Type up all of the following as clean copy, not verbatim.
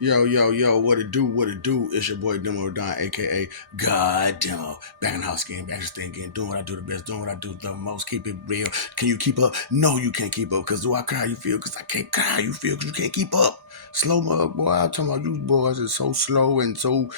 Yo, yo, yo, what it do, what it do? It's your boy Demo Don, aka God Demo. Back in the house game, back to thing again, doing what I do the best, doing what I do the most, keep it real. Can you keep up? No, you can't keep up, because do I care how you feel? Because I can't care how you feel, because you can't keep up. Slow mug, boy, I'm talking about you boys is so slow and so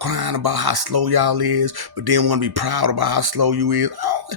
crying about how slow y'all is, but then want to be proud about how slow you is. Oh,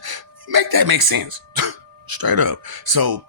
make that make sense. Straight up. So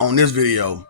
on this video,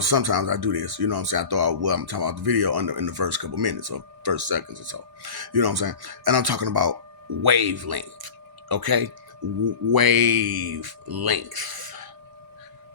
sometimes I do this. You know what I'm saying? I thought, well, I'm talking about the video in the first couple minutes or first seconds or so. You know what I'm saying? And I'm talking about wavelength. Okay? Wavelength.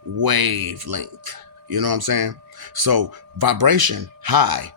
Wavelength. You know what I'm saying? So vibration high.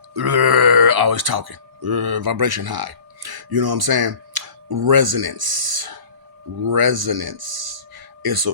Always talking. Vibration high. You know what I'm saying? Resonance. Resonance. It's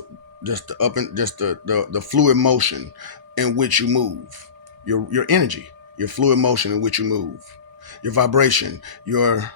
just the up and just the fluid motion in which you move. Your energy, your fluid motion in which you move, your vibration, your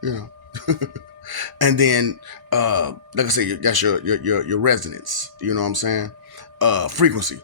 you know, and then like I say, that's your resonance. You know what I'm saying? Frequency,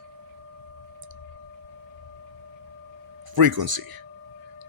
frequency.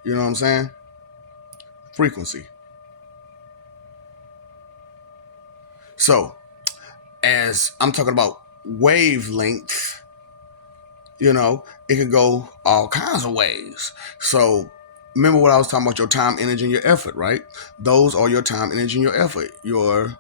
You know what I'm saying? Frequency. So as I'm talking about wavelength, it could go all kinds of ways. So remember what I was talking about, your time, energy, and your effort, right? Those are your time, energy, and your effort. Your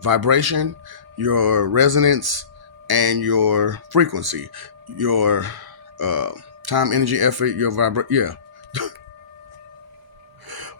vibration, your resonance, and your frequency. Your uh, time, energy, effort, your yeah.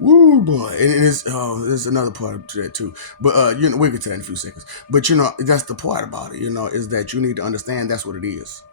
Woo boy. And there's another part to that too. But we'll get to that in a few seconds. But that's the part about it, is that you need to understand that's what it is.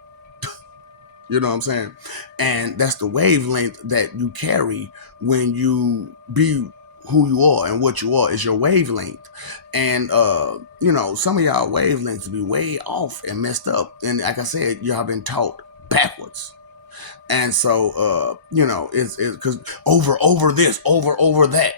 You know what I'm saying? And that's the wavelength that you carry when you be who you are and what you are is your wavelength. And some of y'all wavelengths be way off and messed up. And like I said, y'all been taught backwards. And so it's because over this, over that,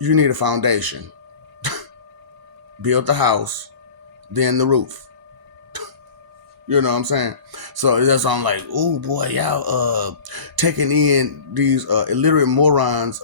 you need a foundation. Build the house, then the roof. You know what I'm saying? So that's why I'm like, oh boy, y'all taking in these illiterate morons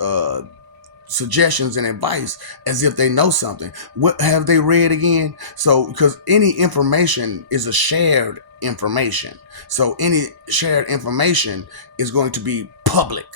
suggestions and advice as if they know something. What have they read again? So because any information is a shared information. So any shared information is going to be public.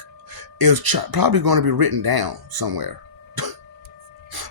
It's probably going to be written down somewhere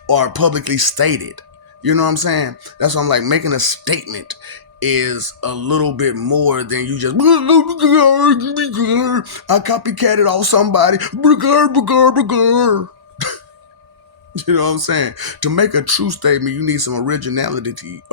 or publicly stated. You know what I'm saying? That's why I'm like, making a statement is a little bit more than you just I copycatted off somebody. You know what I'm saying? To make a true statement, you need some originality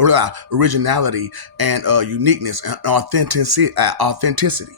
and uniqueness and authenticity.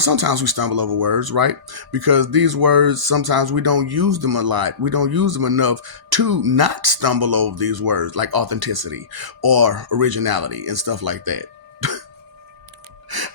Sometimes we stumble over words, right? Because these words, sometimes we don't use them a lot. We don't use them enough to not stumble over these words like authenticity or originality and stuff like that.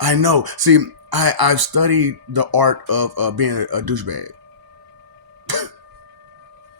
I know. See, I've studied the art of being a douchebag.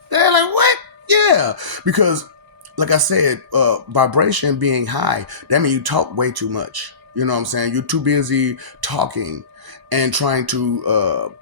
They're like, what? Yeah. Because, like I said, vibration being high, that means you talk way too much. You know what I'm saying? You're too busy talking and trying to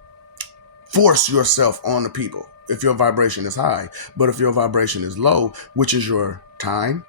force yourself on the people if your vibration is high. But if your vibration is low, which is your time,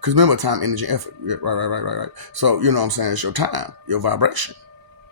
because remember, time, energy, effort. Right. So, you know what I'm saying? It's your time, your vibration.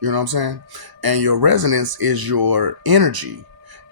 You know what I'm saying? And your resonance is your energy,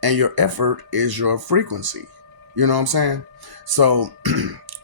and your effort is your frequency. You know what I'm saying? So,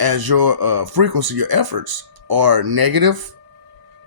as your frequency, your efforts are negative,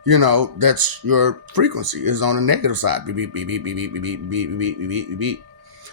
that's your frequency is on the negative side. Beep, beep, beep, beep, beep, beep, beep, beep, beep, beep, beep, beep, beep.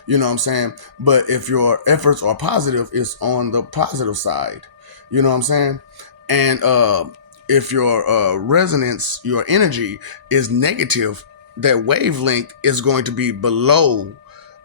You know what I'm saying? But if your efforts are positive, it's on the positive side. You know what I'm saying? And if your resonance, your energy is negative, that wavelength is going to be below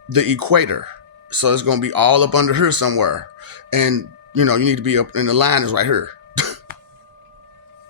the equator. So it's going to be all up under here somewhere. And, you need to be up in the line is right here.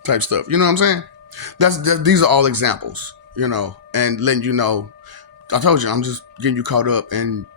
Type stuff. You know what I'm saying? These are all examples, and letting you know. I told you, I'm just getting you caught up and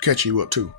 catching you up too.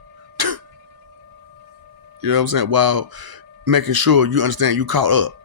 You know what I'm saying? While making sure you understand you caught up.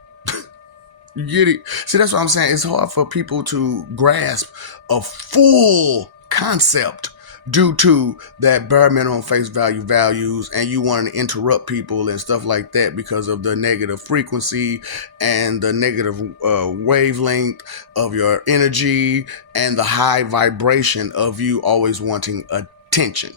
You get it? See, that's what I'm saying. It's hard for people to grasp a full concept due to that bare minimum face value values, and you want to interrupt people and stuff like that because of the negative frequency and the negative wavelength of your energy and the high vibration of you always wanting attention.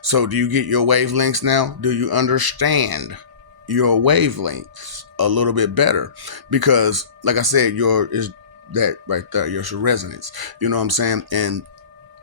So, do you get your wavelengths now? Do you understand your wavelengths a little bit better? Because, like I said, your is that right there, your resonance. You know what I'm saying? And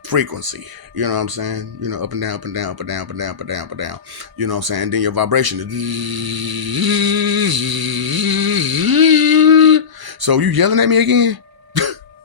frequency. You know what I'm saying? You know, up and down, up and down, up and down, up and down, up and down, up and down. You know what I'm saying? And then your vibration is. So you yelling at me again?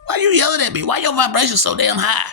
Why you yelling at me? Why your vibration so damn high?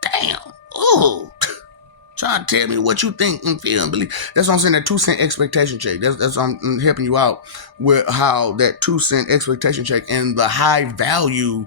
Damn. Ooh. Trying to tell me what you think and feel and believe. That's what I'm saying, that 2 cent expectation check. That's what I'm helping you out with, how that 2 cent expectation check and the high value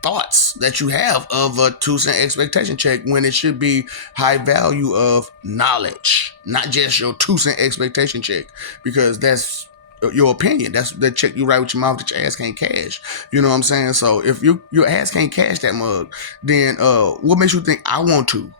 thoughts that you have of a 2 cent expectation check, when it should be high value of knowledge, not just your 2 cent expectation check, because that's your opinion. That's the check you write with your mouth that your ass can't cash. You know what I'm saying? So if your ass can't cash that mug, then what makes you think I want to?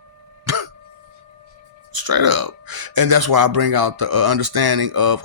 Straight up. And that's why I bring out the understanding of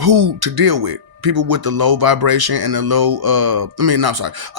who to deal with. People with the low vibration and the low, a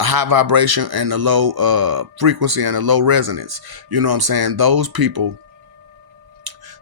high vibration and the low frequency and the low resonance. You know what I'm saying? Those people,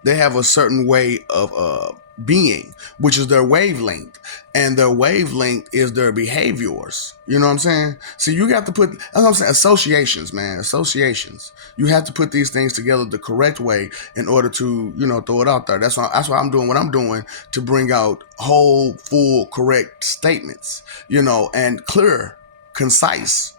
they have a certain way of being, which is their wavelength. And their wavelength is their behaviors. You know what I'm saying? So you got to put, that's what I'm saying, associations, man. Associations. You have to put these things together the correct way in order to, throw it out there. That's why I'm doing what I'm doing, to bring out whole, full, correct statements, and clear, concise.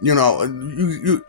Listen,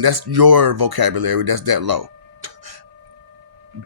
that's your vocabulary. That's that low.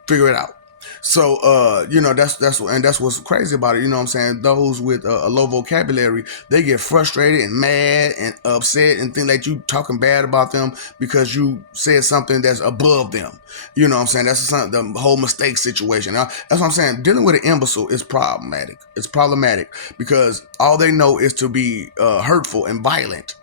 Figure it out. So, that's what's crazy about it. You know what I'm saying? Those with a low vocabulary, they get frustrated and mad and upset and think like you talking bad about them because you said something that's above them. You know what I'm saying? That's the whole mistake situation. Now, that's what I'm saying. Dealing with an imbecile is problematic. It's problematic because all they know is to be hurtful and violent,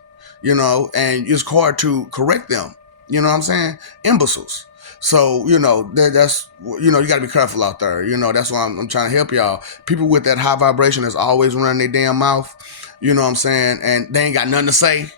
and it's hard to correct them. You know what I'm saying? Imbeciles. So, that's, you got to be careful out there. That's why I'm trying to help y'all. People with that high vibration is always running their damn mouth. You know what I'm saying? And they ain't got nothing to say.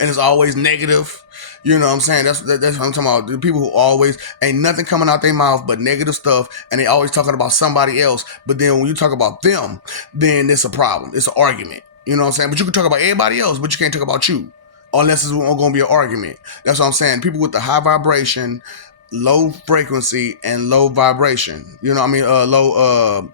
And it's always negative. You know what I'm saying? That's what I'm talking about. The people who always ain't nothing coming out their mouth but negative stuff. And they always talking about somebody else. But then when you talk about them, then it's a problem. It's an argument. You know what I'm saying? But you can talk about everybody else, but you can't talk about you. Unless it's going to be an argument. That's what I'm saying. People with the high vibration, low frequency, and low vibration, low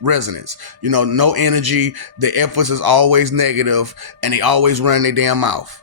resonance, no energy, the emphasis is always negative, and they always run their damn mouth.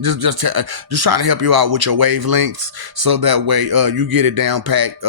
just trying to help you out with your wavelengths, so that way you get it down packed,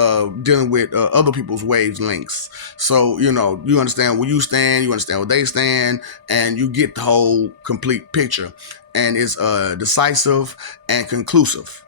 dealing with other people's wavelengths. So you understand where you stand, you understand where they stand, and you get the whole complete picture, and it's decisive and conclusive.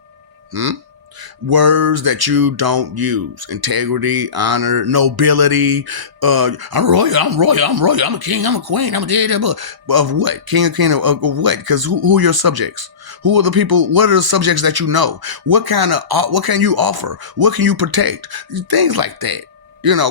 Words that you don't use: integrity, honor, nobility. I'm royal, I'm a king, I'm a queen, I'm a dead. But of what? King of what? Because who are your subjects? Who are the people? What are the subjects that you know? What can you offer? What can you protect? Things like that.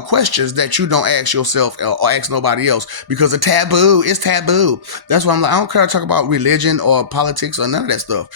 Questions that you don't ask yourself or ask nobody else, because it's taboo. It's taboo. That's why I'm like, I don't care to talk about religion or politics or none of that stuff.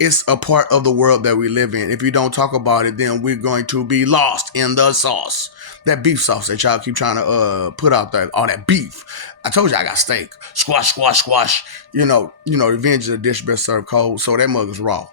It's a part of the world that we live in. If you don't talk about it, then we're going to be lost in the sauce. That beef sauce that y'all keep trying to put out there, all that beef. I told you I got steak. Squash, squash, squash. Revenge is a dish best served cold, so that mug is raw.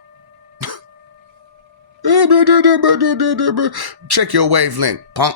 Check your wavelength, punk.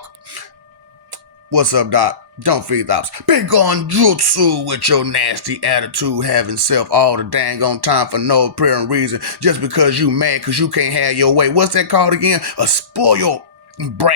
What's up, Doc? Don't feed the ops. Big on jutsu with your nasty attitude, having self all the dang on time for no apparent reason, just because you mad because you can't have your way. What's that called again? A spoiled brat.